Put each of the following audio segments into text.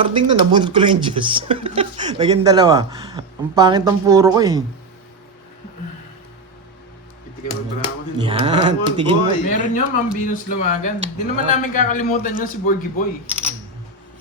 Starting na, nabunod ko lang yung Diyos. Naging dalawa. Ang pangit ng puro ko eh. Titigan mo bravo. Yan, titigin mo. Meron yun, Ma'am Venus Luwagan. Di naman namin kakalimutan yun si Borgie Boy.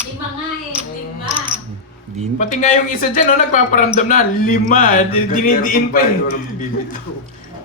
5 nga eh, 5. Di, Pati nga yung isa dyan, no, nagpaparamdam na, 5. Dinidiin pa eh. Walang bibitaw.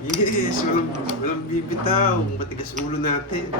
Yes, walang bibitaw. Matigas ulo natin.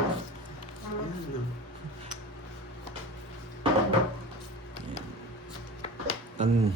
Ayan,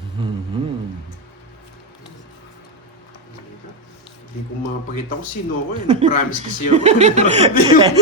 Hindi ko mapakita ko sino ako eh. Nag-promise kasi ako.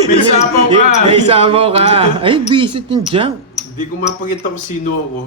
May sabaw ka. May sabaw ka. Ay, visit yung junk. Hindi ko mapakita ko sino ako.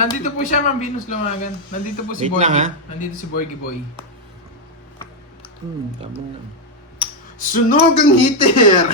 Nandito po siya, Ma'am Venus Luwagan. Nandito po si Wait Borgie. lang, Nandito si Borgie Boy. Tama na. Sunog ang heater!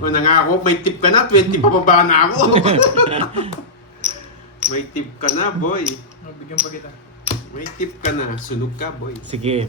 O nangako, may tip ka na. 20 pababa na ako. May tip ka na, boy. Bigyan pa kita. May tip ka na. Sunog ka, boy. Sige.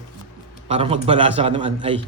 Para magbalasa ka naman. Ay.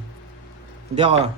Hindi ako.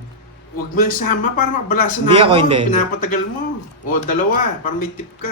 Huwag mo isama para makbalasa na Hindi ako, hindi. Pinapatagal mo. O, 2. Para may tip ka.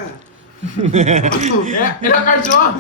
Ilang cards mo?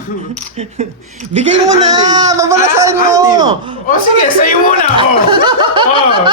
Bigay mo na! Babalasahin mo! O sige, sa'yo muna.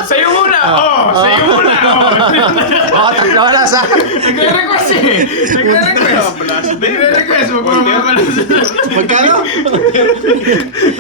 Sa'yo muna. Sa'yo muna. Nabalasa. Nagre-request eh. Nagre-request. Magpapabalasa. Magkano?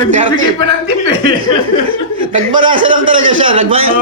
Nagbibigay pa ng tip eh. Nagbalasa lang talaga siya. Nagbayad.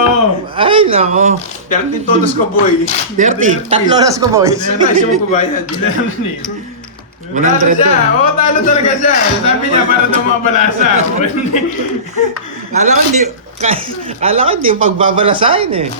Ay, nako. 13 todos ko, boy. 30. Tatlo oras ko, boys. Ano siya magbabayad? Talo siya. Oo, talo talaga siya. Sabi niya para daw mabalasa. Kala ko hindi yung pagbabalasahin eh.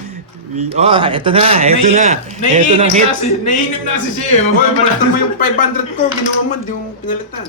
Oh, eto na. Eto na hit. Naiinip na kasi siya eh. Boy, Magbabalasa. balatan mo yung 500 ko. Ginawa mo, di mo pinalitan.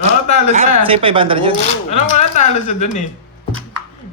Oo, talo siya. Say 500 yun. Oo. Ano wala talo siya dun eh.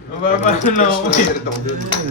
Mababa na ako eh.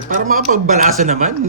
Para makapagbalasa naman.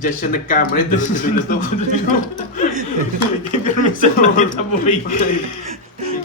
Diyan siya nagkamali. Tuloy na to. Permiso mo kita boy.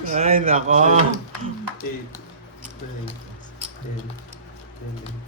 Ay, nako. 8, 9, 10,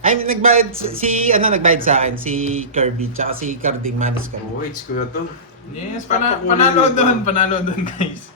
11. Ay, nagbayad sa akin, si Kirby, tsaka si Carding Manos kami. Oh, it's ko na to. Yes, panalo doon guys.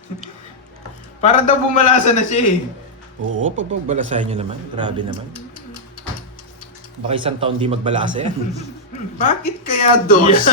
Para daw bumalasa na siya eh. Oo, pagbalasahin nyo naman. Grabe naman. Baka isang taon di magbalasa yan. Bakit kaya dos?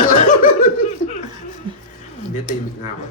Hindi, tahimik na ako.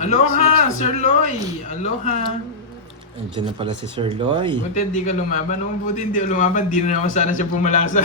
Aloha, Sir Loy. Aloha. Andiyan na pala si Sir Loy. Buti hindi ka lumaban. Kung buti hindi lumaban, di na naman sana siya pumalasa.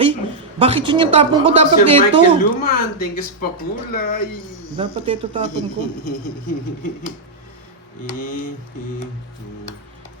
Ay, bakit yun yung tapong ko? Dapat Sir ito. Michael Luman, thank you sa pakulay. Dapat ito tapong ko.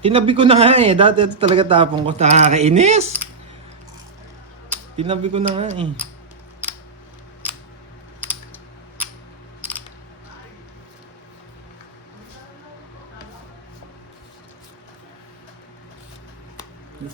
Tinabi ko na nga eh. Dati ito talaga tapong ko. Nakakainis. Tinabi ko na nga eh.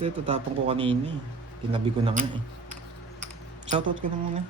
Ito tapong ko kanina eh. Tinabi ko na nga eh. Shoutout ko na muna.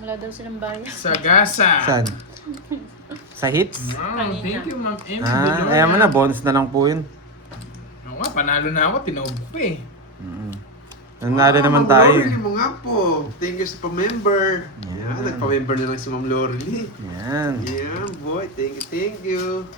Wala daw silang bayad. Sagasa. Saan? Sa hits? Wow, thank you, Ma'am M. Ayaw mo na. Bonus na lang po yun. Oo nga, panalo na ako. Tinawag pa eh. Nanalo naman tayo. Ma'am Lorely mo nga po. Thank you sa pa-member. Yan, nagpa-member na lang si Ma'am Lorely. Yan. Yeah, boy. Thank you.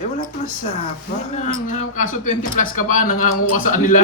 Eh, wala pala sapa. Hindi na, kaso 20 plus ka pa, nangango ka sa kanila.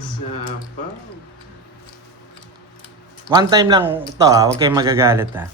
Sapa. One time lang to ha. Huwag kayong magagalit ha.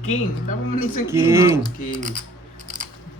King, tapos mo na isang King. King.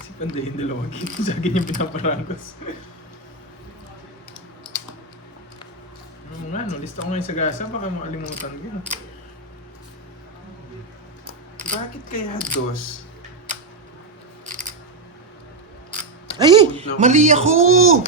Si Panday yung dalawa king. Sa akin yung pinaparangos. Ano nga, no? Lista ko ngayon sa gasa, baka makalimutan ko. Bakit kaya dos? Ay! Mali ako!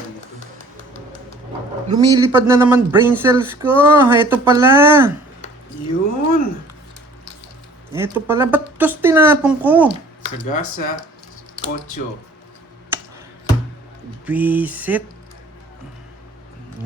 Lumilipad na naman brain cells ko. Ito pala. Yun. Ito pala. Ba't tos tinapong ko? Sagasa. 8. Visit.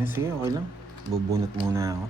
Sige, okay lang. Bubunot muna ako.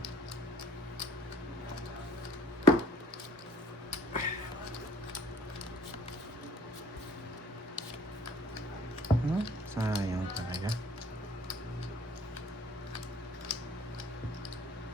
Sayang talaga.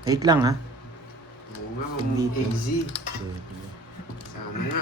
8 lang ha. Oo nga, Hindi po. easy. Sana nga.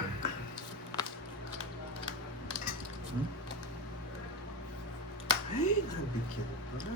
Ay, nabigyan pala.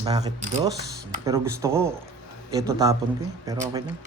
Bakit dos? Pero gusto ko, ito tapon ko eh. Pero okay lang.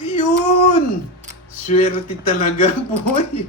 Ayun! Swerte talaga, boy.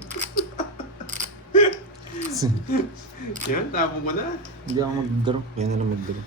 Yan, tapon ko na. Hindi ako mag-draw. Kaya na lang mag-draw.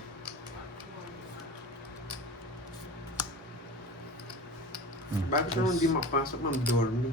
Bakit naman hindi makapasok, Ma'am Dormy?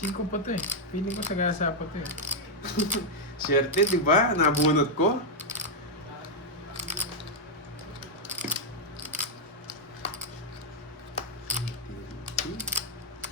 5 pa to eh. Feeling ko sagasa pa to eh. Swerte, di ba? Nabunot ko.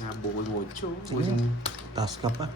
Nabunot 8. Sige. Taas ka pa.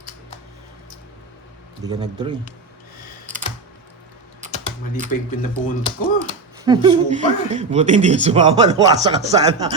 Hindi ka nag-draw eh. Mali pa yung pinabunot ko. Gusto pa. Buti hindi sumama. Nawasa ka sana.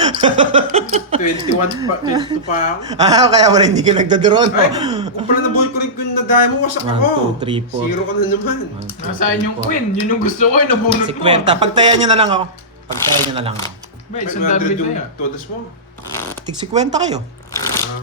21 pa, 22 pa ako. Kaya wala hindi ka nagda-draw, no? Ay, kung pala nabunot ko rin kung nadaya mo, wasak ako. 1, 2, 3, 4. Zero ka na naman. Nasaan yung queen? Yun yung gusto ko, yung nabunot Si mo. Kwenta. Pagtaya niyo na lang ako. Pagtaya niyo na lang ako. Ba, isang daan 500 ba yung tayo? todas mo. Tig si Kwenta kayo.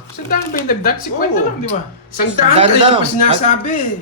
Isang daan ba yung dagdag? 50 Oo. lang, di ba? Isang daan Daan kayo daw. pa sinasabi.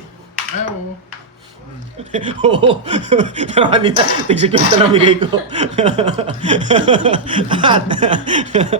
Ay, oo. Oo. Pero kanina, tig si Kwenta lang bigay ko.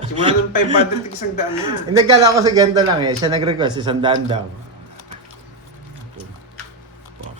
Simula ng 500, tig isang daan na. Hindi, kala ko si Ganda lang eh. Siya nag-request, 100 daw. 2, 4, 5,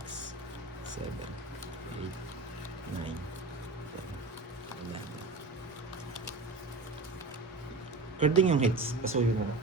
6, 7, 8, 9, 10, 11. Kerding yung hits. Pasuyo na lang.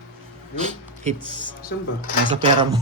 Yung? Hits. Saan ba? Nasa pera mo.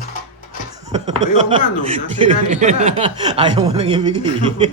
Ayaw nga no, nasa ilalim pala. Ayaw mo nang ibigay. Grabe.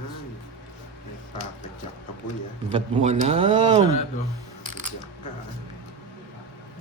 Yan. May papajack ka po yan. Ba't mo alam? Sarado. Papajack ka.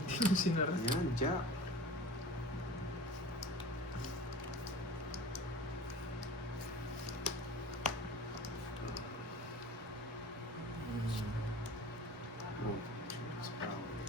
Hindi mo sinara. Yan, jack.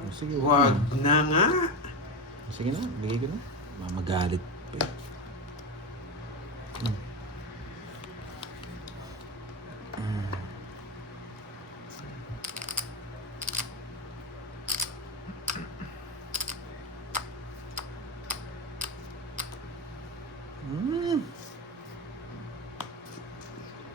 Oh, sige, Wag na nga. Sige na, bigay ko na. Mamagalit pa eh.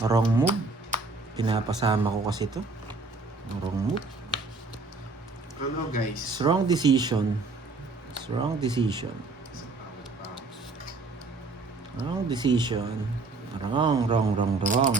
Wrong move. Pinapasama ko kasi to. Wrong move. Ano guys? It's wrong decision. It's wrong decision. Wrong decision. Wrong.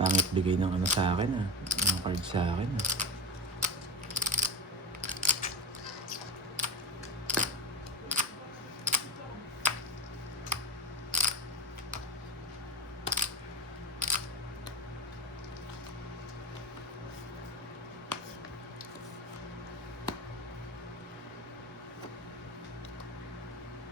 Pangit bigay ng ano sa akin ah. Ng card sa akin ah.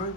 Ay.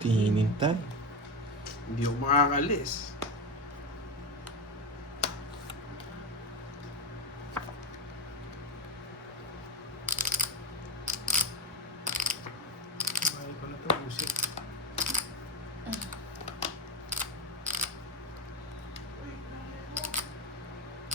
Tinintan. Hindi ako makakalis. Ay, ko na to, usik.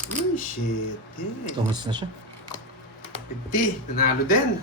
Ay, shit. Tumas na siya. 50. Nanalo din.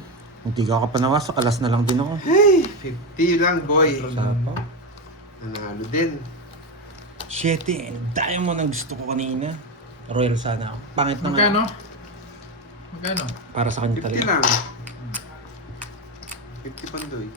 Hindi ka pa nawasa, kalas na lang din ako. Hey, 50 lang, boy. Sapaw. Nanalo din. 7. Diamond ang gusto ko kanina. Royal sana ako. Pangit naman. Magkano? Magkano? Para sa kanya 50 talaga. lang. 50 pandoy.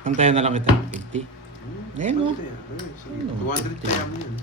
Pantayan na lang kita. 50. Ayun, no? Pandoy, sige, Ayun, no? 200 kaya mo yan.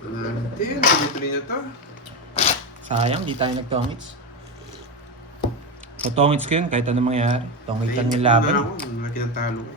Natin, tuloy-tuloy na to. Sayang, di tayo nag-tongits. Sa tongits ko yun, kahit ano mangyari. Tongits lang yung laban. Ako, laki ng talo ko.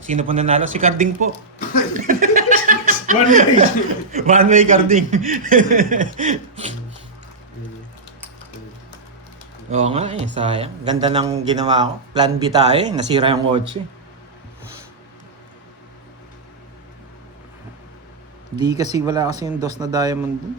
Sino po nanalo? Si Carding po. One way. One way Carding. Oo nga eh, sayang. Ganda ng ginawa ko. Plan B tayo eh, nasira yung kotse. Di kasi wala kasi yung dos na diamond dun.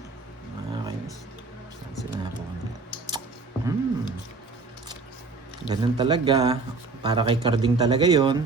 Nakakainis. Saan sila nakuha? Ganun talaga. Para kay Carding talaga yon.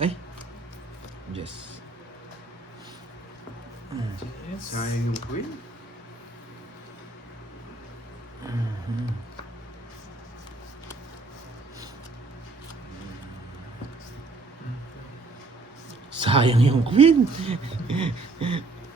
Ay. Yes. Sayang yung queen. Sayang yung queen.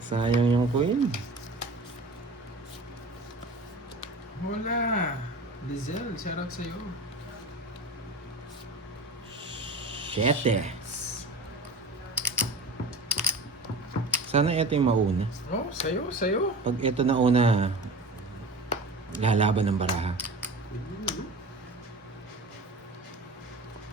Sayang yung queen. Wala. Lizelle, shoutout sa'yo. 7. Sana ito yung mauna. Oh, sa'yo. Pag ito na una, lalaban ng baraha.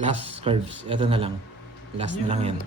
Last curves. Ito na lang. Last na lang yan.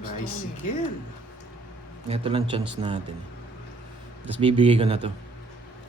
Bicycle. Ito lang chance natin. Tapos bibigay ko na to.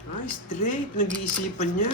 Ay, straight. Nag-iisipan niya.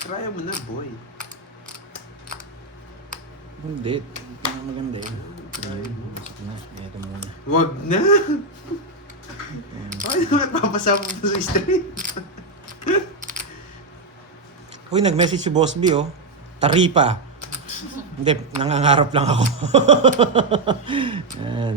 Try mo na, boy. Hindi. Maganda yun. Na. Ito muna. Wag na. Ay, nagpapasama mo sa straight. Uy, nag-message si Boss B, oh. Taripa. Hindi, nangangarap lang ako. Yan.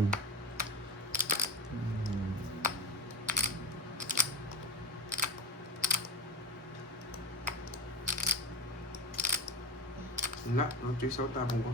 Wala, no-choice ako, tapong ko.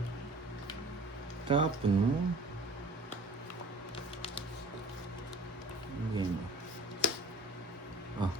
Tapon mo. Yan. Oh.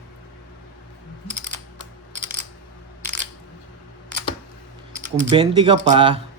Kung 20 ka pa,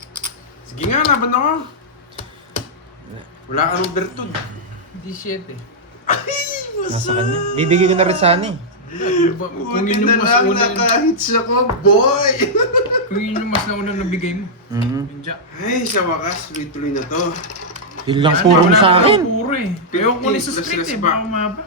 Sige nga, laban ako. Wala ka ng bertod. Hindi 7. nasa kanya. Bibigay ko na rin sana eh. Kung yun yung mas una, nakahits ako, boy! kung yun yung mas nauna nabigay mo. Yung jack. Ay, sa wakas, tuloy-tuloy na to. Yun lang puro mo sa akin. Puro eh. Ayaw ko ulit sa 50 split plus eh. ba? Baka umaba.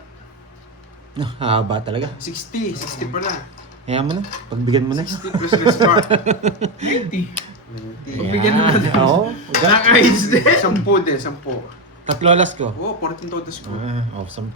Haba talaga. 60 pala. Kaya mo na. Pagbigyan mo na. 60 plus less pa. 90. 20. Pagbigyan mo na din. Oo. Nakahits din. 10 din, 10. Tatlo alas ko. Oo, 14 totos ko. Off 10.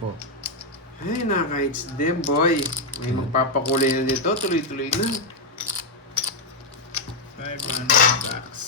Ay, nakahits din, boy. May magpapakulay na dito, tuloy-tuloy na. 500 bucks.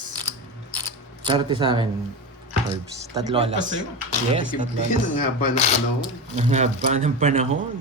Swerte sa akin. Herbs. Tatlo Pa alas. sa'yo. Yes, Tikim tatlo din, alas. ang haba ng panahon. Ang haba ng panahon.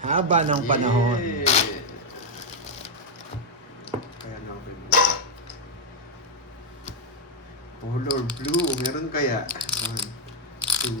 Haba ng panahon. Yeah. Kaya na ako rin. Color blue, meron kaya? 1, 2,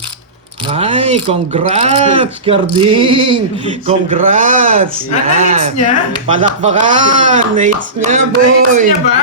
3. Ay, congrats, Carding! Congrats! Na-hits niya? Palakpakan! Na-hits niya, boy! Na-hits niya ba?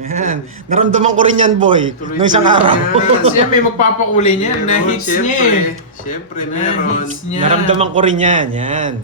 Yan. Naramdaman ko rin yan, boy. Nung isang araw. Na-hits niya, may magpapakulay niya. Meron, Na-hits niya eh. Siyempre, meron. Na-hits niya. Naramdaman ko rin yan. Yan.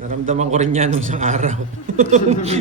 Naramdaman ko rin yan nung isang araw.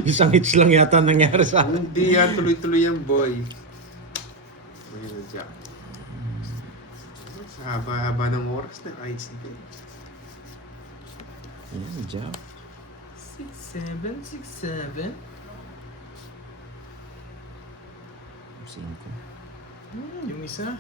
Isang hits lang yata nangyari sa akin. Hindi yan, tuloy-tuloy yan, boy. Ayun, Jack. Sa haba-haba ng oras na kahit sige. Yan, Jack. 6-7, 6-7. 5. Yung isa.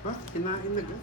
Ba, kinain na gan.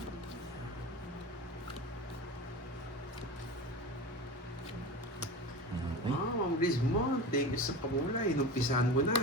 Ang bilis mo. Thank you sa pangulay. Inumpisahan mo na.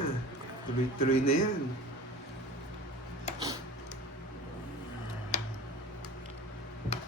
Tuloy-tuloy na yan.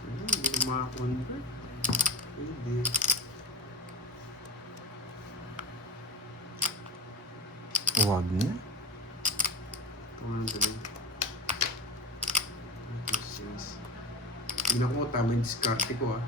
Hindi ko makakonvert. Hindi. Huwag na. Tama na tuloy. Tingnan ko, tama yung diskarte ko ah.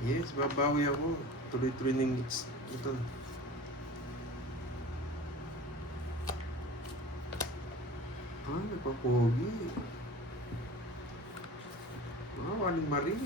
Yes, babawi ako. Tuloy-tuloy ng hits. Ito. Nagpapogi. Waling Marin.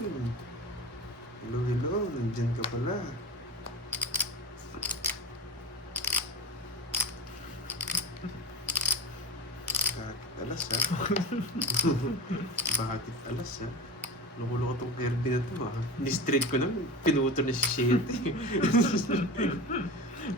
Hello, hello. Nandyan ka pala. Bakit alas ha? Bakit alas ha? Loko-loko tong Kirby na to ha? Ni-straight ko na. Pinuto na si shit.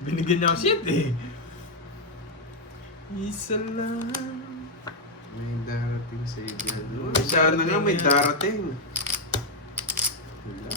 Binigyan niya ako shit eh. Isa lang. May darating sa iyo. Sana nga may darating. Wala.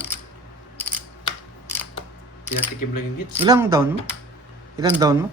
Tinatikim lang yung hits. Ilang down mo? Ilang down mo?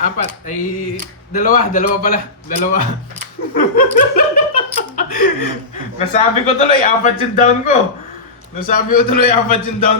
Apat. Ay, dalawa pala. Dalawa. Nasabi ko tuloy, apat yung down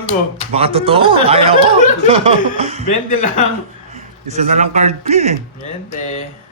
ko. Baka totoo. Ayaw ko. 20 lang. Isa na lang card ko eh. 20.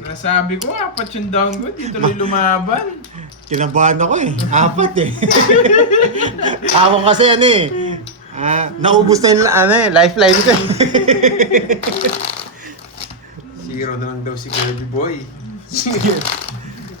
Nasabi ko, apat yung down ko. Di tuloy lumaban. Kinabahan ako eh. Apat eh. Ako kasi ano eh. Naubos na yung lifeline ko eh. Zero na lang daw si Kirby Boy.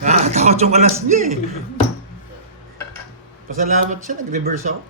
Nakakatakot yung alas niya eh. Pasalamat siya, nag-reverse ako.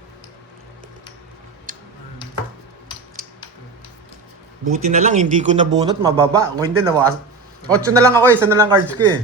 Buti na lang, hindi ko nabunot, mababa. Kung hindi, nawakas. 8 na lang ako, isa na lang cards ko eh.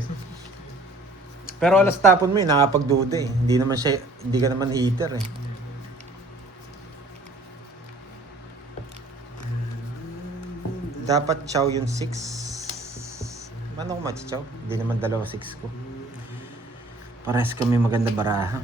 Pero alas tapon mo eh, nakapagduda eh. Hindi ka naman hitter eh. Dapat chow yung 6. Ano ko match chow? Hindi naman 2-6 ko. Parehas kami maganda baraha.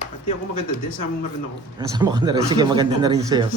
Pati ako maganda din, sama nga rin ako. Nasama ka na rin. Sige, maganda na rin sa'yo.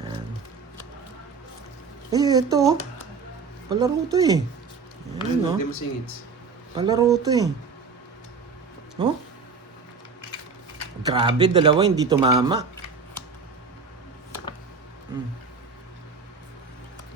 Ayan. Eh, ito. Palaro to eh. Ayan, no? Hindi mo singits. Palaro to eh. Oh? Grabe, dalawa hindi tumama.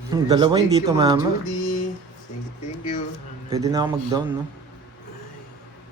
Dalawa hindi tumama. Judy. Thank you. Pwede na ako mag-down, no?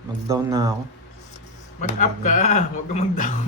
Mag-down na ako. Mag-up ka, huwag ka mag-down.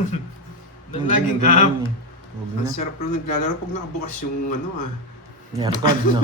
Doon Hindi, laging ganun up. eh. Huwag na. Ang sarap lang naglalaro pag nakabukas yung ano ah. Aircon, no?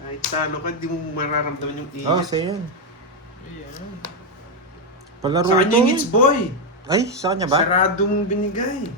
Kahit talo ka, di mo mararamdaman yung init. Oh, sa'yo yun. Ayan. Palaro Sa to. kanya yung hits boy. Ay, sa kanya ba? Saradong binigay.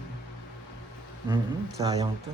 Sayang to.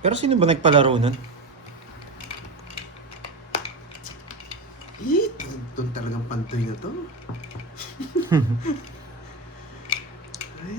Pero sino ba nagpalaro nun? Doon talagang pantoy na to. Ay,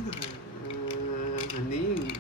haning.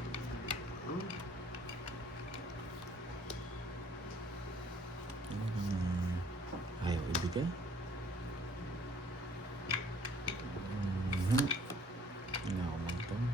Oh. Ayaw ibigay. Hindi ako mag-down.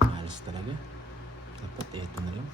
Malas talaga. Dapat eto na lang.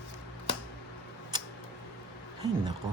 Ay, nako.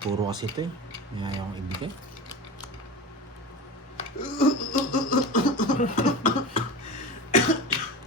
Puro kasi ito eh. Hindi ayaw kong ibigay.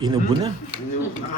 Inubo na.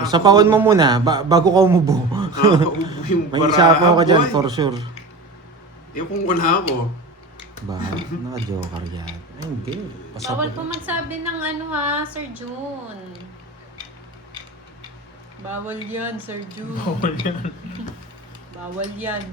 Sapawan mo muna bago ka umubo. Nakakaubo yung May isapaw ka dyan for sure. Eh kung wala ako. Ba, naka-joker yan. Ay, hindi. Bawal po magsabi ng ano ha, Sir June. Bawal yan, Sir June. Bawal yan. Bawal yan.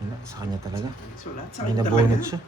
Wala, sa kanya talaga. So, lahat sa May akin nabunot talaga. siya.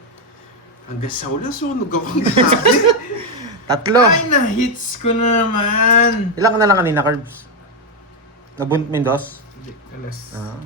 Hanggang sa ula, sunog ako ang sabi. Tatlo! Ay, na-hits ko na naman. Ilan ka na lang kanina, Carbs? Nabunot mo yung dos? Hindi, alas. Ah.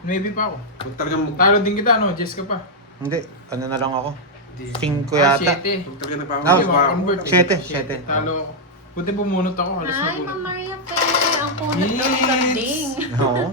Maybe pa ako. Kung talagang Talo din kita, no? Jess ka pa. Hindi, ano na lang ako. Hindi. 5 yata. 7. Kung talagang Ah, Hindi, nagpapagawa ako. makakonvert. Siyete, 7. siyete. Talo ako. Buti pumunot ako. Halos Ay, nabunot. Ma'am Maria Pe, ang punot ng Yes. landing. Oo.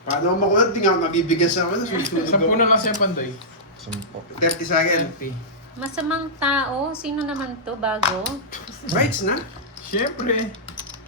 Paano ako makuha? Di nga ako nabibigyan sa akin. Susunod 10 ako. na lang siya, Pandoy. 30 sa akin. 30. Masamang tao. Sino naman to? Bago? Rights na. Siyempre.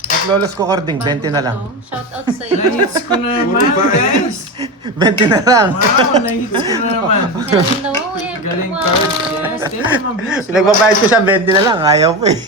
At lolos ko Cording, 20 na lang. Shout out sa iyo. Nahits ko na naman, Puro ba? guys. 20 na lang. Wow, nahits ko na naman. Hello, Galing everyone. card. Yes, thank you, Ma'am Vince. Pinagbabayad ko siya, 20 na lang. Ayaw po eh.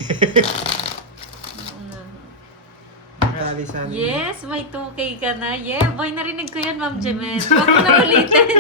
Yes, may 2K ka na. Yeah, boy, narinig ko yan, Ma'am Jemel. Huwag mo na ulitin.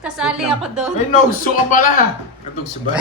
Kasali ako doon. Ay, nagso ka pala. Katog suba.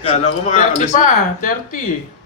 Kala ko 30 makakalusot. pa, 30.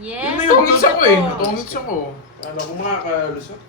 Yes. Yun na Tungits ako eh. po. Tungits ako. Kala ko makakalusot.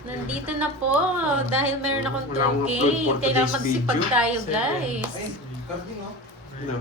Nandito na po. Dahil meron akong Wala akong 2K. upload for Kailangan today's video. magsipag tayo, guys. Ano?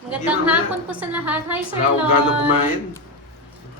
Magandang hapon po sa lahat. Hi, Sir Wala akong gano'ng Lon. kumain.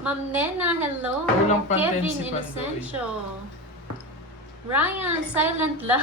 Ma'am Nena, hello. Walang pantin Kevin si Pandoy. Inocencio. Ryan, silent lang.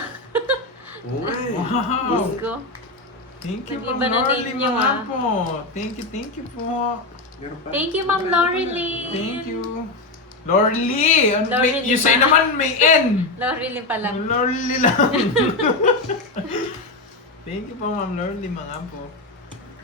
Oo nga eh. Wow. Let's go. Thank you, Nag-iba Ma'am na Lorly, din niyo, mga ah. po. Thank you po. Meron pa? Thank you, Ma'am Loreline. Thank you. Lorly! Ano, may, Lorly you say ba? naman may N. Loreline pa lang. Lorly lang. Thank you po, Ma'am Lorly, mga po.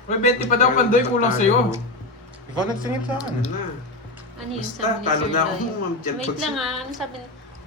Uy, 20 pa daw, Pandoy, kulang sa'yo. Ikaw nagsingit sa Ano akin. na? Ano yun Basta, sabi ni talo Sir na ako, Loy? Ma'am Jet Wait Bugs. lang ano sabi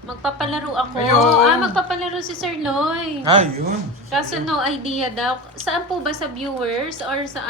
magpapalaro ako. Ayun. Magpapalaro si Sir Loy. Ayun. Kaso no idea daw. Saan po ba sa viewers or sa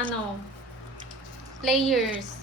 players?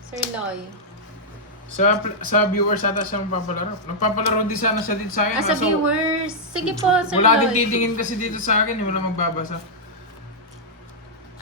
Sir Loy. Sa viewers ata siya magpapalaro. Nagpapalaro din sana siya dito sa akin. Sa kaso viewers. Sige po, Sir Wala din Loy. titingin kasi dito sa akin, wala magbabasa.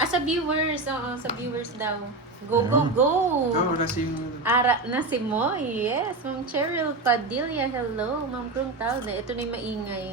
Sa viewers. Oo, sa viewers daw. Go, go, go! Oo, wala si... Ara na si Moy. Yes. Ma'am Cheryl Padilla. Hello. Ma'am Prung Talde. Ito na yung maingay.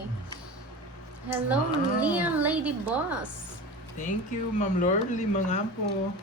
Hello, Wow. Leon Lady Boss. Thank you, Ma'am Lorly, mga po.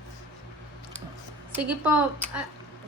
Sige po.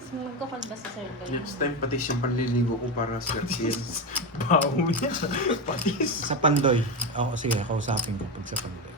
Magkakal ba si Sir Loy? Next time, pati siyang panliligo ko para sa yan. Bawo yan. Patis. Sa Pandoy. Ako, sige, kausapin ko pag sa Pandoy.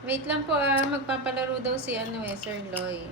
Wait lang po magpapalaro daw si Sir Loy.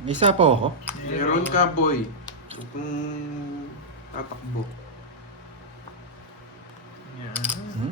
May isa pa ako. Meron ka, boy. Kung tatakbo.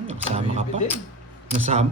Napasama ka pa. Nasama?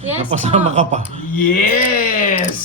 Yes Napasama po. ka pa. Yes!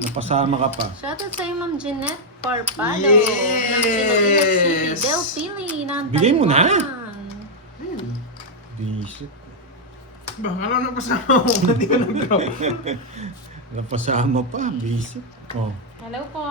Napasama ka pa. Shoutout sa'yo, Ma'am Jeanette Parpado. Yes! Ng Sinaloa City. Del Pili ng Bigay mo na. Taiwan. Bisit. Ba, alam na pasama mo. Hindi ko nag-drop. Napasama pa. Bisit. Oh. Hello po.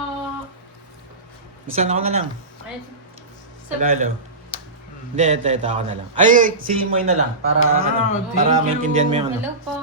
Nasaan ako na lang? Ay, sa, Lalo. Hindi, ito ako na lang. Ay, si Moy na lang. Para, Wow, para thank you. maintindihan mo yung ano. hello po.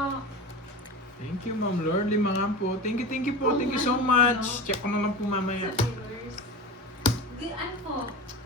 Thank you, Ma'am Lorly, mga po. Thank you po. Thank you so much. Check ko na lang po mamaya. Ano po?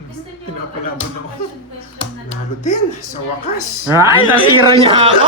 Gusto niyo Pinapalabot ako. question na lang? Lalo din, sa wakas. Ay, nasira niya ako!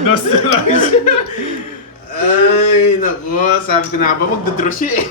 Dos lang. Ay, naku. Sabi ko na ba, magdodraw siya eh.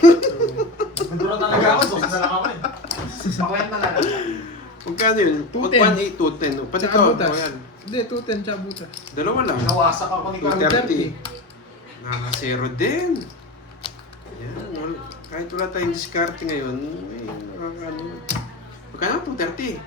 Nanduro talaga ako. Dos na lang ako eh. Pakwenta na lang. Magkano yun? 210. 210. Pati Tsaka to, butas. ano yan? Hindi, 210 tsaka butas. Dalawa lang. Nawasak ako ni 230. Nakaka-zero din. Yan, kahit wala tayong discard ngayon, may nakaka-ano. Magkano? 230.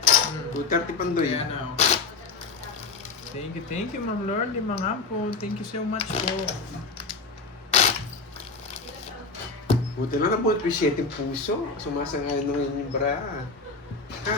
230 Pandoy. Kaya na ako. Thank you, Ma'am Lorly, mga po. Thank you so much po. Buti lang na po, appreciate yung puso. Sumasangayon ng inyong bra. Ha?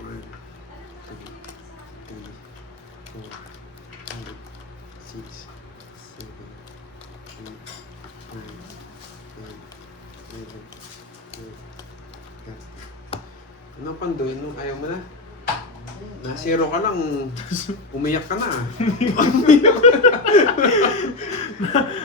One, two, three, four, five, six, seven, eight, nine, 10, 11, 12, ano Pandoy? Nung ayaw mo na? Na-zero ka lang, umiyak ka na.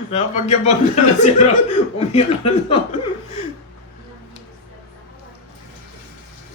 Nakapagyabang na siya. Umiyak ka na.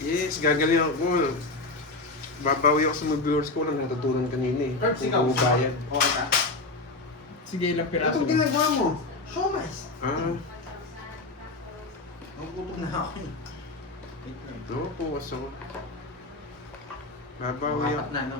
Yes, gagaling ako. Babawi ako sa mga viewers ko lang natutunan kanina eh. Kung bayad. Okay ka. Sige, ilang piraso. Anong ginagawa mo? Show nice. Ah, Nagugutom na ako eh. Ito, puwas ako. Babawi ako. na, no?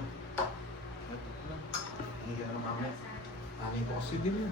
Hingi ka na ng mamaya. Tangin ko kasi din yun.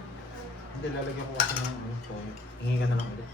Hindi, lalagyan ko kasi ng ano. So, hingi ka na lang ulit.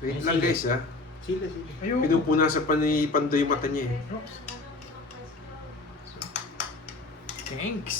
Wait lang guys ha. Sila. Ayun. Pinupunasan pa ni Pandoy yung mata niya eh. Thanks.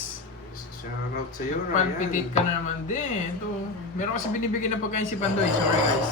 Shoutout sa'yo, Ryan. Palpitate ka na naman din. Ito. Meron kasi binibigyan na pagkain si Pandoy. Sorry guys.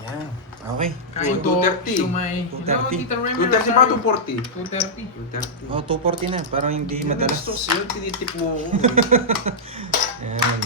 Yan. Okay. Kain Oh, ko, 230. sumay. 230. Hello, Tita Remy. 230 ba? 240? 230. 230. Oh, 240 na. Parang hindi madalas. Gusto ko yun, tinitip mo ako. Yan.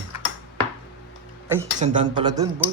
Ay, sandaan pala dun, boy.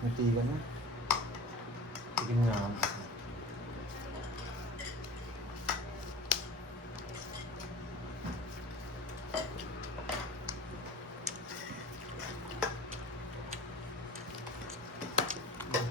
Natiga na. Sige na.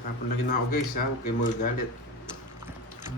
Tapon lagi na ako guys ha, huwag kayo magagalit.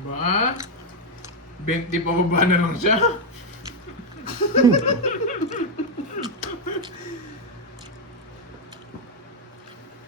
Ba? 20 pa ba na lang siya?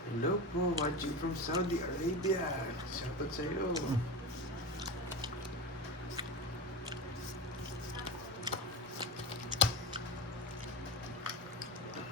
Hello po, watching from Saudi Arabia. Shoutout sa'yo.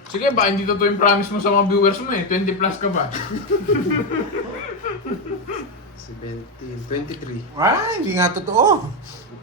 Sige ba, hindi totoo yung promise mo sa mga viewers mo eh. 20 plus ka ba? 17, 23. Ay, hindi nga totoo.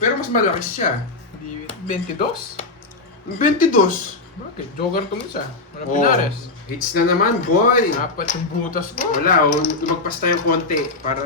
Pero mas malaki siya. Hindi, 22? 22! Bakit? Joker tong isa. Wala Oh, pinares. hits na naman, boy! Apat yung butas ko. Wala, lumagpas tayo konti para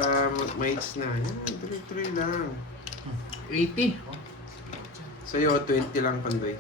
ma-hits na. Yan, tuloy-tuloy lang. 80. Sa'yo, 20 lang, Pandoy.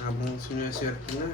Habang sunyaswerte na.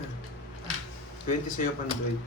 20 sa'yo, Pandoy.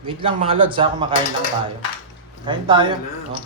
Wait lang mga lods ha, kumakain lang tayo. Kain tayo. Wala. Oh.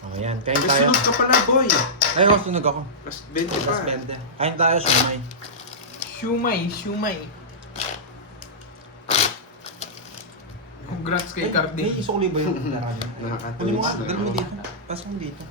Oh, yan. Kain May tayo. sunod ka pala, boy! Ay, oh, sunog ako. Mas 20 pa. Plus 20. Kain tayo, sumay. Shumay. Congrats kay May Carding. isukli ba yung larawan niya? Kunin mo nga, Nakakatulis dali mo lang. dito. Pasok mo dito.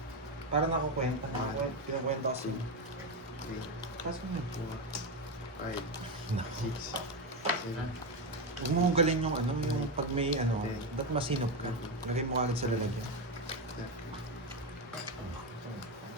Para nakukwenta. Pinakwenta kasi. Pasok mo. 5, 6, 7, Huwag mo hugalin yung ano, yung pag may ano, Okay. ba't masinop ka? Lagay mo agad sa lalagyan.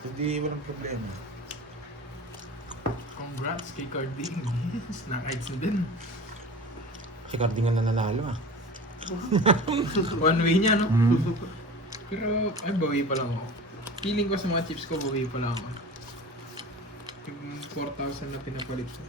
Hindi, walang problema. Congrats kay Carding. Snack item din. Si Carding nga nananalo ah. One way niya, no? Pero, ay, bawi pa lang ako. Feeling ko sa mga chips ko, bawi pa lang ako. Yung 4,000 na pinapalit ko.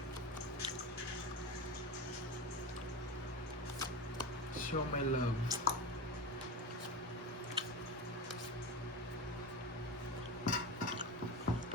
Show my love.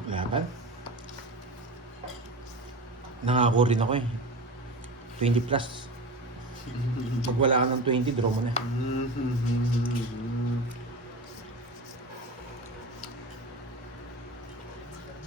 Laban? Nangako rin ako eh. 20 plus. Pag wala ka ng 20, draw mo na.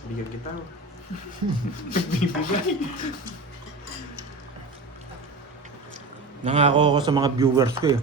Bigyan kita. Bibigay. Nangako ako sa mga viewers ko eh.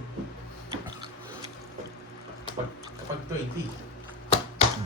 Kapag 20.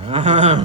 Ah.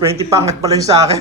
20 pangat pala yung sa akin.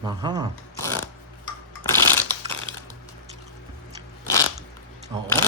Aha. Oo.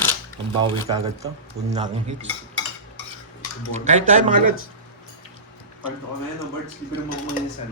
Ang bawi kagad ka. Huwag natin hits. Kahit tayo mga lads. Pagto ko ngayon, no, Birds, libre mo ako manginsan.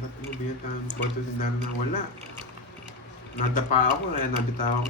Ba't mo ba yun ang photo si Dano na wala? Nadapa ako, kaya nabita ako.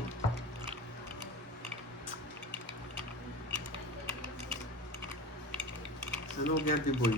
Ano, Gertie Boy?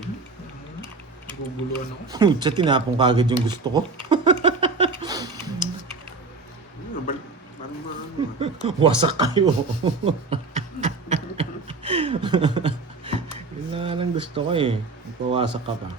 Guguluhan ako. Siya tinapong kagad yung gusto ko. Parang maano. Wasak kayo. Yun na lang gusto ko eh. Ipawasak ka pa.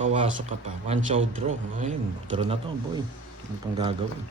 Pawasok ka pa. One shot draw. Ayun, draw na to, boy. Ano pang gagawin?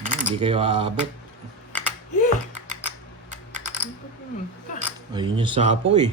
Hindi kayo aabot. Ayun yung sapo eh.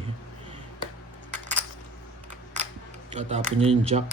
Tatapin niya yung jack.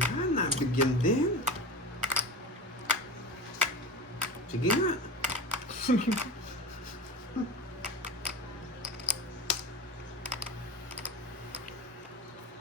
Yan, nabigyan din. Sige nga.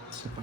Isa pa.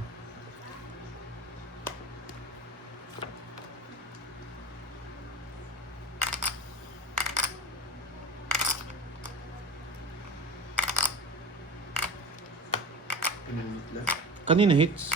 Pinanit lang. Kanina hits.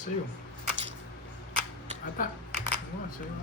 Sa'yo. Ata. Ano nga, sa'yo.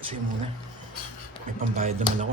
Sa'yo muna. May pambayad naman ako.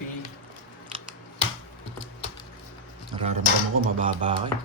40. Nararamdaman ko mababa ka eh.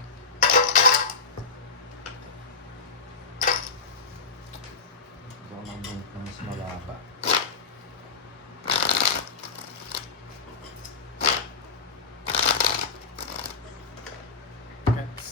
Baka mabunot na mas mababa. Cats.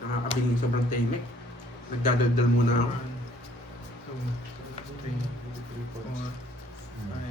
Nakakabiling sobrang tahimik. Nagdadaldal muna ako. 1, 2, 3, 4, 5,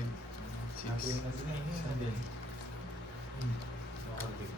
6, 7, 8,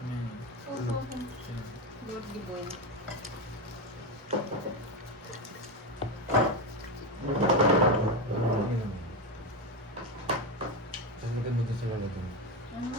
9, Good boy. Ang maganda dito sa lalagyan. Ano?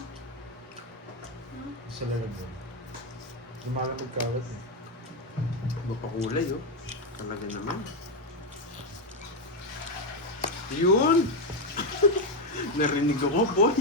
Sa lalagyan. Lumalamig kawat eh. Iba pa kulay, oh. Talaga naman. Yun! Narinig ako, boy.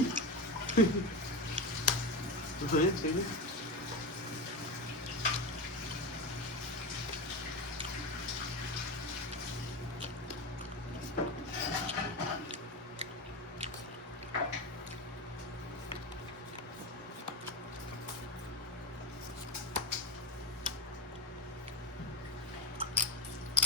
Ayan, sige.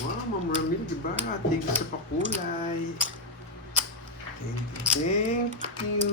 Wow, Ma'am Ramil, diba? Thank you sa pakulay. Thank you.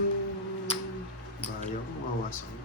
Bayo, mawawasan mo.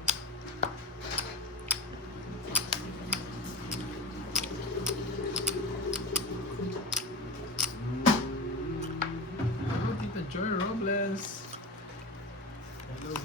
Hello, Tita Joy Robles.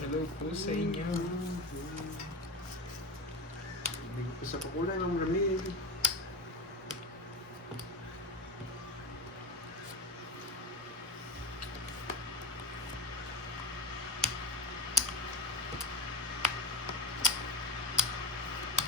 Hello po sa inyo. Bigay ko sa pakulay, Ma'am Ramil.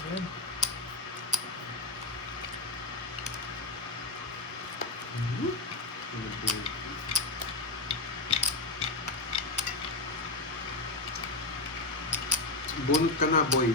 Ayan. Bunot ka na, boy.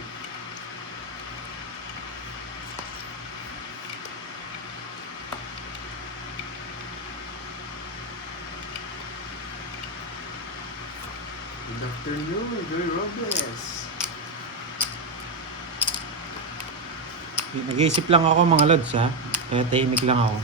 Good afternoon, Joy Robles. Nag-iisip lang ako mga lods ha. Kaya tahimik lang ako.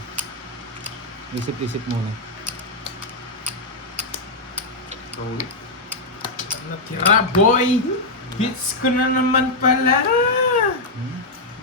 Isip-isip muna. Oh, Natira, boy! Hits ko na naman pala!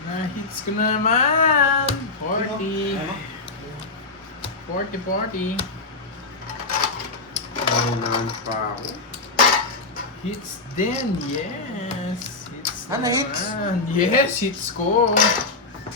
Na-hits ko na naman! 40! 40! naunahan pa ako. Hits din! Yes! Hits Ano, hits? naman. Yes! Hits ko!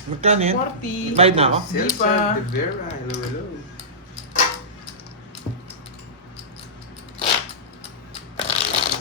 Magkano yun? 40! Bayad na ako? Di Celsa pa. de Vera, hello, hello.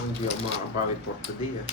Hindi ako makakabawit for today, ah.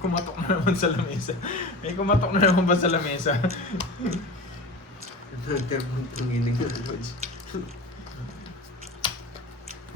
Kumatok na naman sa lamesa. May kumatok na naman ba sa lamesa? Nagkaroon ng inig na, Lodge.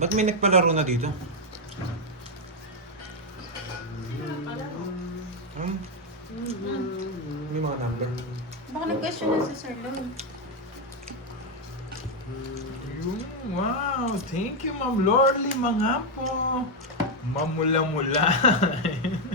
Ba't may nagpalaro na dito? May mga number. Baka nag-question na si Sir Lloyd. Wow, thank you, Ma'am Lorly, mga po. Mamula-mula.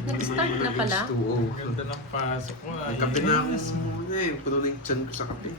Nag-start na pala. H2O. Ganda ng pasok ko. Ang kape na ako muna eh. Puno na yung tiyan ko sa kape.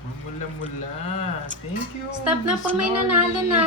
Mamula-mula. Thank you. Stop na Miss po, may Lorly. nanalo na.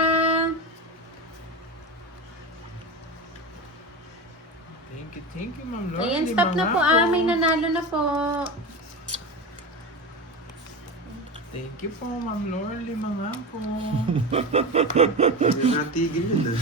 Thank you, Ma'am Lorly. Ayan, stop na mga po. May nanalo na po. Thank you po, Ma'am Lorly, mga po. Hindi natigil yun ah.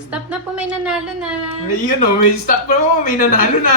Stop na po, may nanalo na. Ayun o, may stop na po. May nanalo na.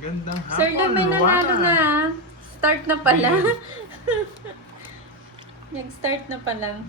Gandang hapon. Sir Lloyd, may nanalo na. Start na pala. Nag-start na pala.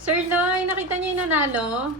Sir Lloyd, nakita niyo yung nanalo?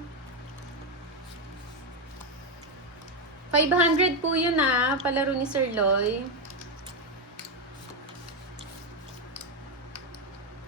500 po yun palaro ni Sir Lloyd.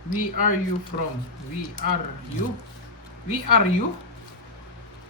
We are you from? We are you? We are you?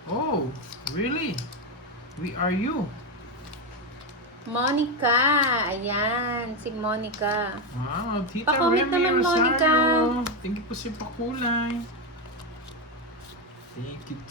Oh, really? We are you? Monica. Ayan, si Monica. Wow, Tita Pa-comment Remy naman, Monica. Rosario. Thank you po si Pakulay.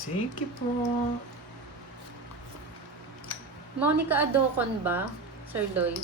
Thank you po. Monica Adocon ba, Sir Lloyd?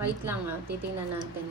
Wait lang titingnan natin.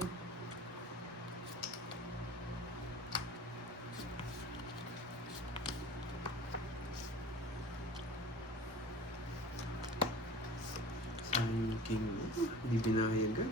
Sayang king. Hindi binayagan.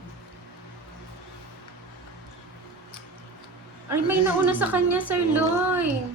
Ay, may nauna sa kanya, Sir Lloyd.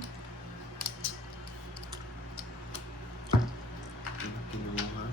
Kinuha.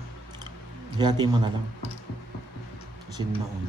Hiyati mo na lang. Kasi nauna.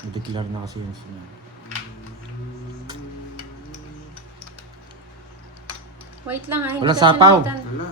Nag-declare na kasi yung sinabi. Wait lang hindi Wala kasi sapaw. natin- Wala.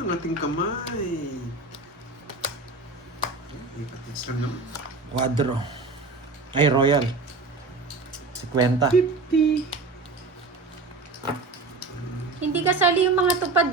Ng ating kamay. Ipatits lang naman. Quadro. Ay, Royal. 50. Hindi kasali yung mga tupad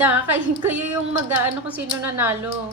kayo yung mag-ano kung sino nanalo.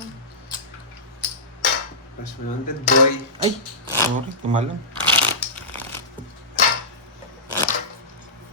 Plus 100 boy. Ay, sorry. Tumalon.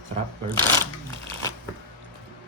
Sarap, bird.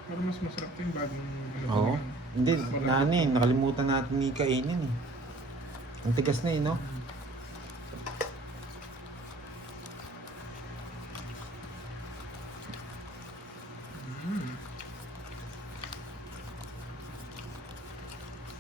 Pero mas masarap yung bagong Oo. Hindi, nakalimutan natin ni kainin eh. Ang tigas na no?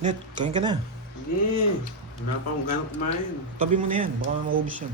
Net, kain ka na. Hindi. Wala pa akong gano'ng kumain. Tabi mo na yan, baka maubos yan.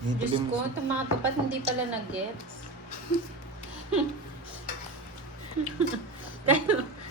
Tabi Diyos mo. ko, itong mga tupad hindi pala nag-gets.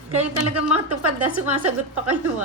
kayo talaga mga tupad sumasagot pa kayo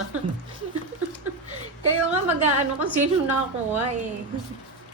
Kayo nga mag-aano kung sino nakakuha eh.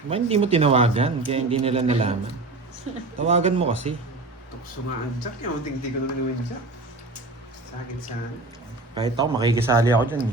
Ba, hindi mo tinawagan, kaya hindi nila nalaman. Tawagan mo kasi. Tukso nga ang jack. Yung hindi ko na gawin jack. Sakit sa... Kahit ako, makikisali ako dyan.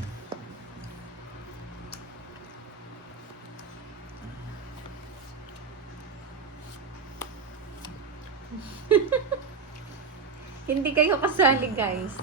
Hindi kayo kasali, guys.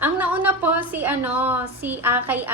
Ang nauna po si Akay.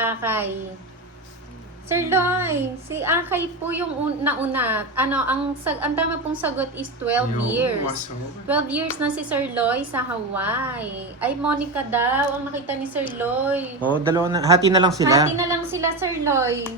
Sir Lloyd, si Akay po yung nauna. Ang tama pong sagot is 12 years. 12 years na si Sir Lloyd sa Hawaii. Ay, Monica daw ang nakita ni Sir Lloyd. Oo, dalawa na. Hati na lang sila. Hati na lang sila, Sir Lloyd.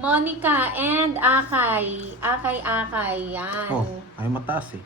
Monica and Akay. Akay. Yan. Oh, ay mataas eh.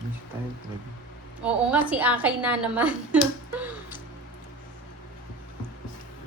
Hindi siya tayo pwede. Oo nga, si Akay na naman.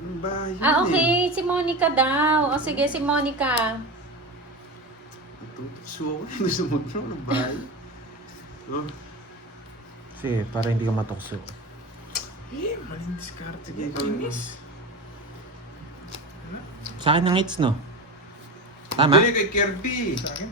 Ano ba yun Okay. Si Monica daw. O sige, si Monica. Natutukso ako. Gusto mo ito. Ano ba yun? Oh. Sige, para hindi ka matukso. maling diskarte. Sige, ikaw naman. Kinis. Sa akin ng hits, no? Tama? Hindi, kay Kirby. Sa akin.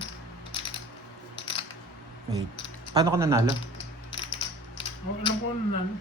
Wait. Paano ko nanalo? Oh, alam ko ano.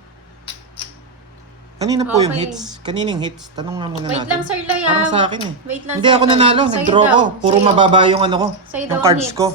Kanina po yung Okay. hits. Kaninang hits. Tanong nga muna Wait natin. lang, Sir Loy, Parang ah. sa akin eh. Wait lang, Hindi Sir ako Loy. nanalo. Sa'yo Nag-draw daw. ko. Puro Sa'yo. mababa yung ano ko. Sa'yo daw Yung ang cards hits. ko.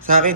Sa akin.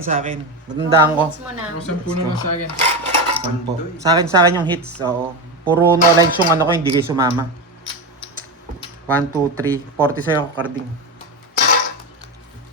Natandaan ko. Hits mo na. O, 10 naman sa akin. Sampo. Pandoy. Sa akin yung hits. Oo. Puro knowledge yung ano ko. Hindi kayo sumama. 1, 2, 3. 40 sa'yo, carding.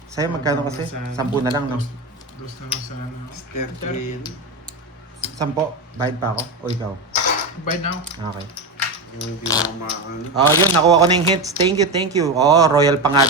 Sa'yo magkano kasi? 10 na lang, no? Dos naman sa ano. 13. 10. Bayad pa ako? O ikaw? Bye now. Okay. Hindi mo ako maano. Oh, yun. Nakuha ko na yung hits. Thank you. Oh, royal pa nga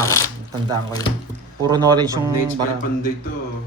ako. Tandaan ko yun. Puro knowledge yung Pag na-HP bara. Pandoy to,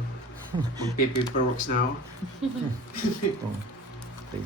magpe-paperworks na ako. 2, 3,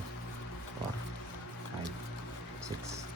4, 5, 6,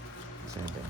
7,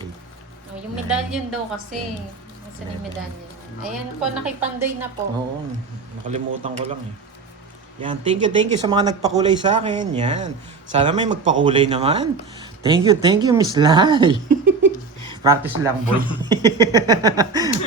8. Oh, yung medallion daw kasi. Nasaan yung medallion? Ayan po, nakipandoy na po. Oo, nakalimutan ko lang eh. Yan, thank you sa mga nagpakulay sa akin. Yan. Sana may magpakulay naman. Thank you, Miss Lai. Practice lang, boy.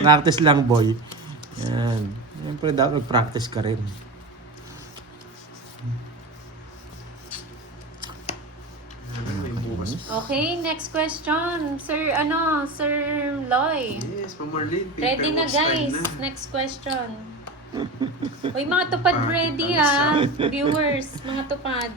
Practice lang, boy. Yan. Siyempre dapat mag-practice ka rin. May bukas. Okay, next question. Sir Loy. Yes, Ma'am Marlene. Ready na paperworks time guys. na. Next question. Uy, mga tupad ready Viewers, mga tupad.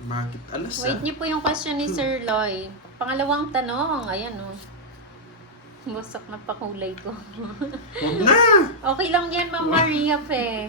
Bakit alas Wait niyo po yung question ni Sir Loy. Pangalawang tanong. Ayan oh. Busak na pakulay ko. Huwag na! Okay lang yan, Ma'am Maria Pe.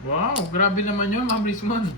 Wow, grabe naman yun, Ma'am Rizman.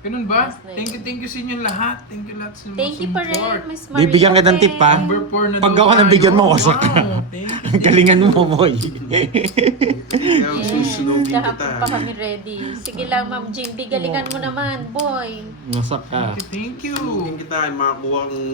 Ganun ba? Yes, na Thank you sa inyo lahat. Thank you lahat sa mga Thank you pa rin, support. Miss Maria Bibigyan kita ng Pe. tip, ha? Number 4 na Pag daw ako tayo. nabigyan mo, wasak ka. Wow, thank you. Galingan mo, boy. Ikaw, Yes, susunugin kahapon kita. pa kami ready. Sige lang, Ma'am Jimby, galingan mo naman, boy. Masak ka. Thank you. Susunugin kita, ay makakuha kang...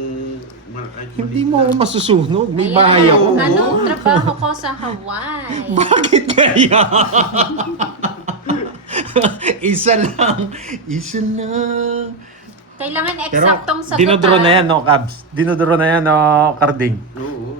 Hindi mo ako masusunog. May Ayan. bahay ako. Anong trabaho ko sa Hawaii? Bakit kaya? Isa lang. Kailangan Pero eksaktong sagot. dinodoro na yan, no, Cabs? Dinodoro na yan, no, Carding? Oo,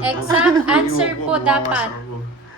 Exact answer po dapat.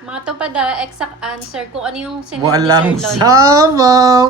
Mga tupad, exact answer kung ano yung sinabi ni Walang Sir Lloyd. sabaw!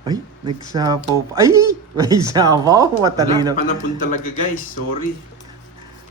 Ay, nagsapaw pa. Ay, may sabaw. Wala, Matalino. panapon talaga guys, sorry.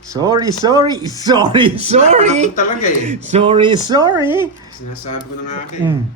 Sorry. Panapon talaga eh. Sorry. Sinasabi ko na nga akin.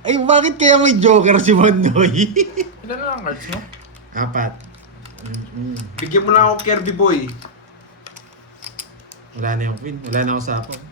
Ay, bakit kaya may joker si Bandoy? Ilan na lang cards mo? 4. Bigyan mo na ako Kirby Boy. Wala na yung queen. Wala na ako sapong.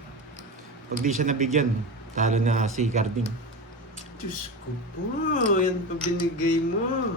Pag di siya nabigyan, talo na si Carding. Diyos ko po, yan pa binigay mo.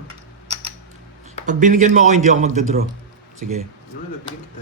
Pag binigyan mo ako, hindi ako magdadraw. Sige. Ano, nabigyan kita.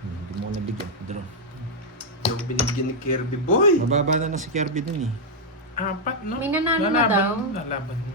Hindi mo ako nabigyan. Draw. Hindi ako binigyan ni Kirby Boy. Mababa na si Kirby dun eh. 4, no? May nanalo na daw. Lalaban mo.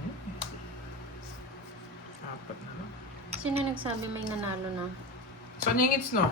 4 na lang. Sino nagsabi may nanalo na? Saan yung hits, no?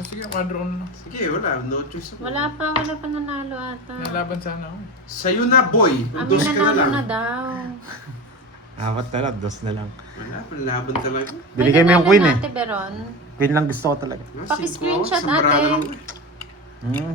Sige, quadro na lang. Sige, wala. No choice ako. Wala pa nanalo ata. Lalaban sana ako. Sa'yo na, boy. May Dos ka na nanalo lang. na daw. 4 na lang, 2 na lang. Wala, panlaban talaga. Binigay mo May yung queen nanalo eh. na, Ate Beron. Queen lang gusto ko talaga. Paki-screenshot, Sambrado ate. lang.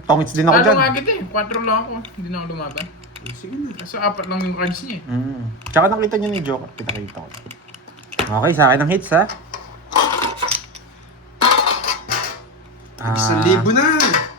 Tongits din ako Talo dyan. nga kita eh. 4 lang ako. Hindi na ako lumaban. Sige na. Kaso 4 lang yung cards niya eh. Tsaka nakita nyo ni Joker. Kita ko. Okay, sa akin ang hits ha. 1,000 na.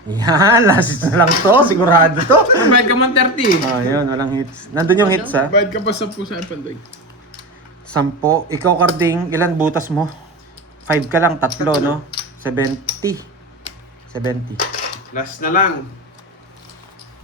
Yan, last hits na lang to. Sigurado to. Bayad ka man 30. Oh, yun, walang hits. Nandun yung hits ha. Bayad ka pa sa pusa at pandoy. 10. Ikaw, Carding, ilan butas mo? 5 ka lang, 3, no? 70. Last na lang.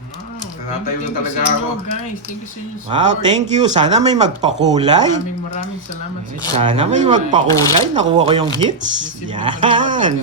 Wow. Nakatayo na Thank you talaga sa inyo, ako. guys. Thank you sa inyo. Wow, thank you. Sana may magpakulay. Maraming salamat sa inyo. Sana may magpakulay. Nakuha ko yung hits. Yan.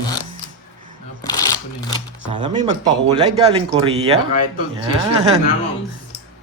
Napakasip ko na yun. Sana may magpakulay galing Korea. Baka ito, Yan. sisyon na ako.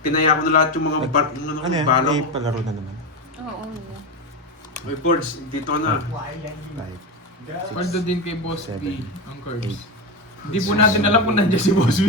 Pinaya ko na lahat yung mga Ano yan? balo May ko. palaro na naman. Oo. May boards, dito na. 5. Paldo din kay Boss B 7, ang cards. Hindi po natin alam kung nandiyan si Boss B.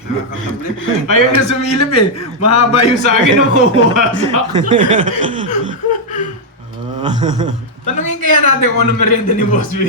Nakakatablit. Ayaw na sumilip eh. Mahaba yung sa akin ang mawawasak. Tanungin kaya natin kung ano merienda ni Boss B.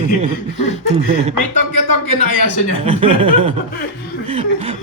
May tokyo-tokyo na kaya siya niyan.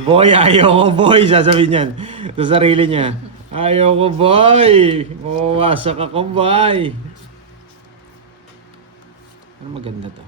Boy, ayaw ko, boy. Sasabihin niyan. Sa sarili niya. Ayaw ko, boy. Mawawasak ako, boy. Ano maganda to?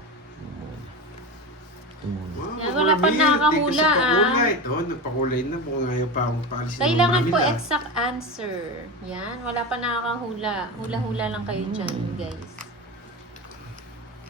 Ito muna. Wow, Yan, wala pa Ramil, nakakahula, thank you sa ah. pakulay. Ito, nagpakulay na. Mukhang ayaw pa akong paalisin ng Kailangan Ramil, po ah. exact answer. Yan, wala pa nakakahula. Hula-hula lang kayo dyan, guys.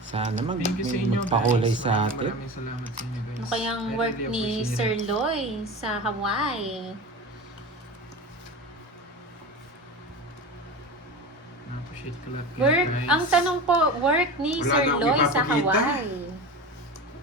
Sana Thank you sa inyo, magpakulay guys. sa atin. Maraming salamat sa inyo, guys. Ano kayang I work really ni appreciate Sir it. Loy sa Hawaii? Na-appreciate ko lahat kayo, Work, guys. ang tanong po, work ni Wala Sir na akong Loy sa ipapakita. Hawaii.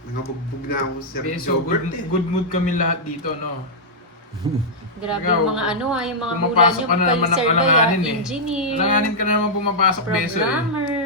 Nangabugbog na ako sa Beso, Jobert eh. good mood kami lahat dito, no? Grabe Ikaw, yung mga ano yung mga hula pumapasok niyo ka na kay naman ng Sir Loy, alanganin eh. engineer, Alanganin ka na naman pumapasok, Beso eh. programmer,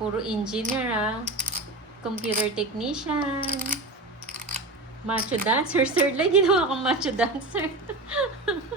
puro engineer computer technician, macho dancer. Sir Loy, ginawa kong macho dancer.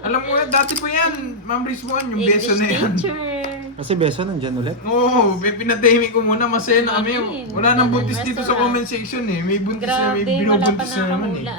Alam mo, dati po yan, Ma'am Rizwan, yung English Beso na yan. teacher. Kasi beso nandyan ulit. Oo, pinatahimik ko muna, masaya na kami. Amin. Wala nang buntis Restaurant. dito sa comment section eh. May buntis na, Grabe, may wala pa binubuntis na naman eh. nakakahula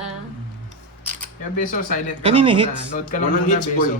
Kaya Beso, silent ka Kanina lang hits? muna. Note ka lang Walang muna, hits, Beso. boy.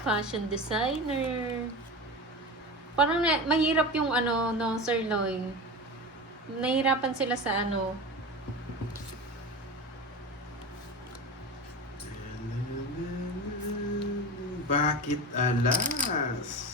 Fashion designer. Parang mahirap yung no, Sir Loy. Nahirapan sila sa Bakit alas?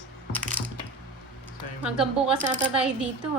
Hanggang bukas ata tayo dito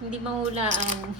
Hindi mahulaan.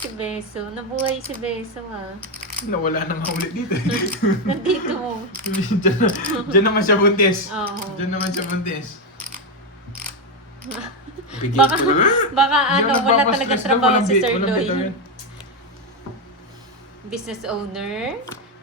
Si Beso. Nabuhay si Beso Nawala na nga ulit dito eh. Nandito. Diyan naman siya buntis. Oo. Diyan naman siya buntis. Bigyan Baka, ko na nga. baka Hindi ako wala nagpapastress talagang daw, trabaho walang si Sir walang Loy. bitaw yan. Business owner,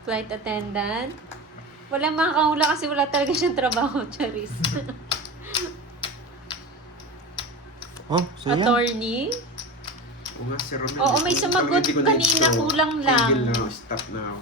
flight attendant. Wala makakahula kasi wala talaga siyang trabaho, Charis. Oh, so yan. Attorney. Oo nga, si Romel. Oo, may Kung sumagot hindi ko kanina, na-install, kulang lang. tigil na ako, stop na ako.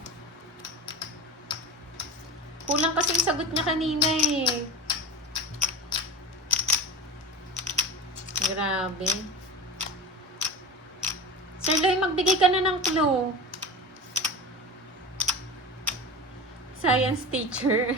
Kulang kasi yung sagot niya kanina eh. Grabe. Sir Loy, magbigay ka na ng clue. Science teacher.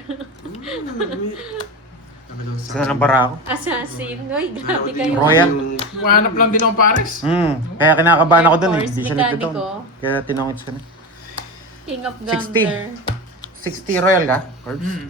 Saan ang bara ako? Assassin. Uy, grabe kayo. Royal. Mahanap lang din ako pares. Kaya kinakabahan ako dun eh. Air Force Hindi siya nagtito. mekaniko. Kaya tinongits ko na. King of 60. Gambler. 60 Royal ka? Corbs? Hmm.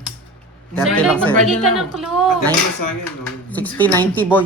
Sir 30 Loy, lang sa'yo. magbigay ka ng clue. Dahil na sa akin, no? 60, 90 boy.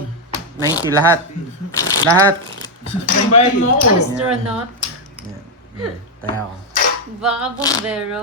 90 lahat. Lahat. Ang bayad mo ako. Astronaut. Yan. Tayo ako. Baka bombero.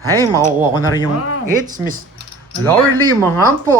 Hay, makukuha ko na rin yung Wow. It's Miss Lorely Mangampo.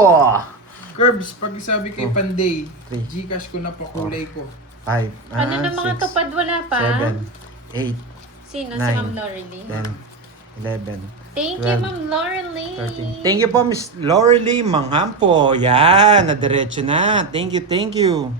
Curbs, pag sabi kay Panday, Three. Gcash ko na po kulay ko. 5, Ano na mga tupad wala pa? 7, 8, Sino? Si Nine. Ma'am Lorely. 10, 11, Thank you, 12, Ma'am Lorely. 13. Thank you po, Miss Lorely Mangampo. Yan, nadiretso na. Thank you, thank you.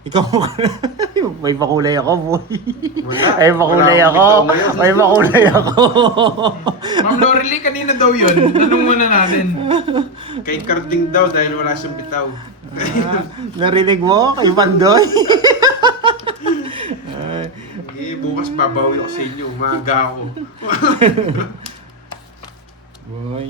Ikaw, may makulay ako, boy. Wala. May makulay Wala ako. akong bitaw ngayon. May makulay ako. Ma'am Lorely, kanina daw yun. Tanong muna natin. Kay Carding daw dahil wala siyang bitaw. Narinig mo kay Pandoy? Bukas babawi ako sa inyo. Umaga ako. Boy.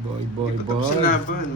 Boy, boy, Ito tapos boy. sa laban.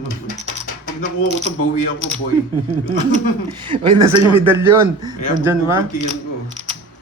Pag nakuha ko ito, bawi ako, boy. Uy, nasa yung medalyon. Kaya Nandyan ba? puputihan ko.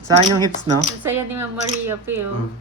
Saan yung hits, no? Ang saya ni Ma'am Maria Pio. Hmm.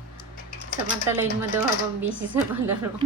Samantalain mo daw habang busy sa palaro.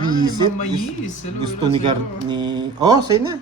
Visit. Ma'am Mayis. Hello, Gusto hello ni sa'yo. Oh, sa'yo na.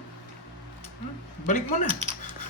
Balik mo na.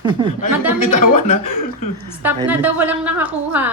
Ayaw Madami kong bitawan ha. Stop na daw, walang nakakuha.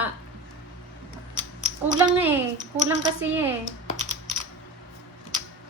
Kulang Kulang kasi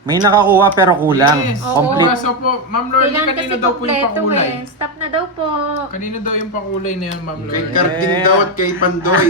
May nakakuha pero kulang. Yes. Oo. Complete. So po, Ma'am Lorely, Kailangan kanino kasi daw po yung kompleto pakulay? Stop na daw po. Kanino daw yung pakulay na yun, Ma'am Kay Lorely? Carding daw at kay Pandoy.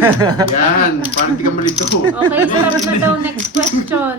Yan. Para di ka malito. Okay, start na daw. Next question.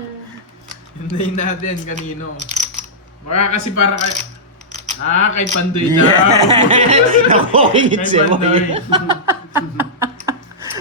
Hintayin natin kanino. Baka kasi para kay... kay Pandoy daw. Naku, Kay hits eh. Pandoy.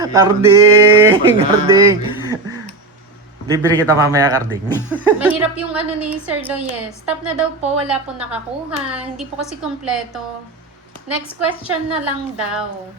Karding! Karding! Libre kita mamaya, Karding. Mahirap yung ni Sir Loy. Stop na daw po. Wala po nakakuha. Hindi po kasi kompleto. Next question na lang daw.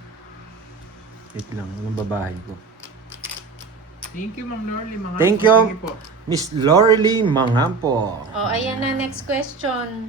Wait lang, anong babahay ko? Thank you, Ma'am Lorly. Mga Thank you. Thank you po. Miss Lorely Mangampo. Oh, ayan na, next question.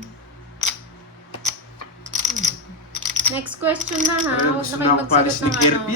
Next question na ha. Huwag na kayo magsagot ni ng ano. Kirby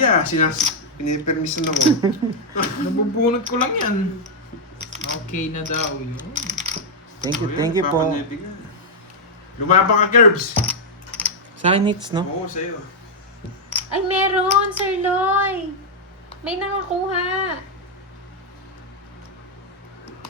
pinipermisan ako. Nabubunot ko lang yan. Okay na daw yun. Thank you po. Lumaba ka, Kerbs. Sa akin, Nits, no? Oo, sa'yo. Ay, meron, Sir Loy. May nakakuha.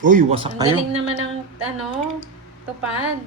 Uy, wasak Ang kayo. galing naman ng, tupad.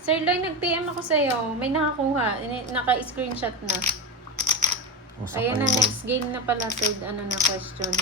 Sir Loy, nag-PM ako sa'yo. May nakakuha. Naka-screenshot na. Wasak Ayan na, kayo. next game na pala, third na question.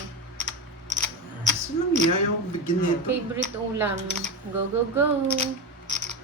Sino lang ayaw ko bigyan nito? Favorite ulam. Go, go, go.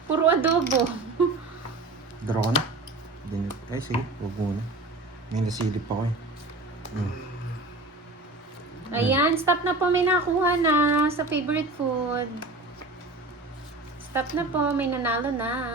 Puro adobo. Draw ko na. Ay, sige. Huwag muna. May nasilip ako eh. Ayan, stop na po. May nakakuha na sa favorite food. Stop na po. May nanalo na.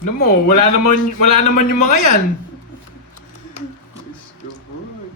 Ano mo, wala naman yung mga yan. Let's go, boy.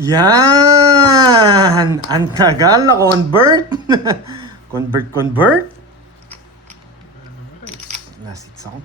Yan! Ang tagal na convert. convert. Nasits ako.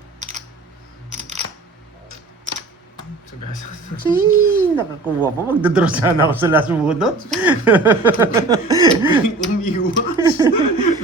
Sagasa. Nakakuha pa. Magdodraw sana ako sa last bunot. Umiwas.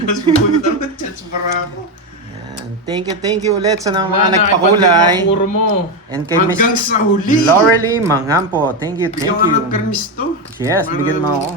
Mas pumunta naman, chance para ako. Yan. Thank you ulit sa mga nagpakulay. Puro mo. And kay Miss Hanggang sa huli. Lorely Mangampo. Thank you. Bigyan ka ng permis to. Yes, bigyan mo ako.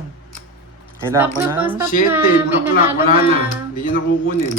Kailangan Stop ko na po, na. stop 7, na. May bulaklak, nanalo wala na. na. Hindi niya nakukunin.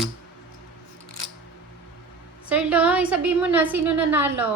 Sir Loy, sabihin mo na sino nanalo.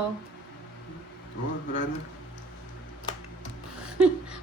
Oo, wala na.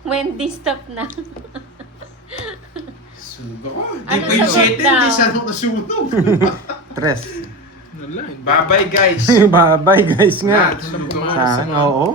Wendy, stop na. Sunod ako. Hindi Ano ko yung sagot 7, daw? hindi saan ako nasunog. Tres. Wala. Bye-bye, guys. Bye guys nga. Sunod ako. Saan? Oo.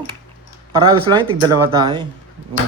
Parawis lang yung tig-dalawa tayo.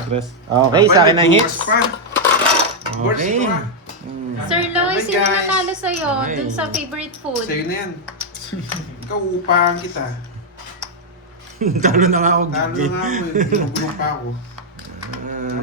Tres. Okay, sa akin ang hits. Okay. Okay. Sir Loy, Bye, sino guys. nanalo sa'yo Okay. dun sa favorite food? Sa'yo na yan. Ikaw, uupahan kita. Talo na nga ako. Talo na ako eh. Binubulong pa ako.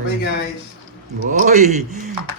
Bye, guys. Uy!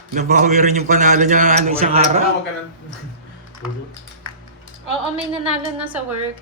Nabawi rin yung panalo niya ng isang araw. Huwag ka na. Oo, may nanalo na sa work.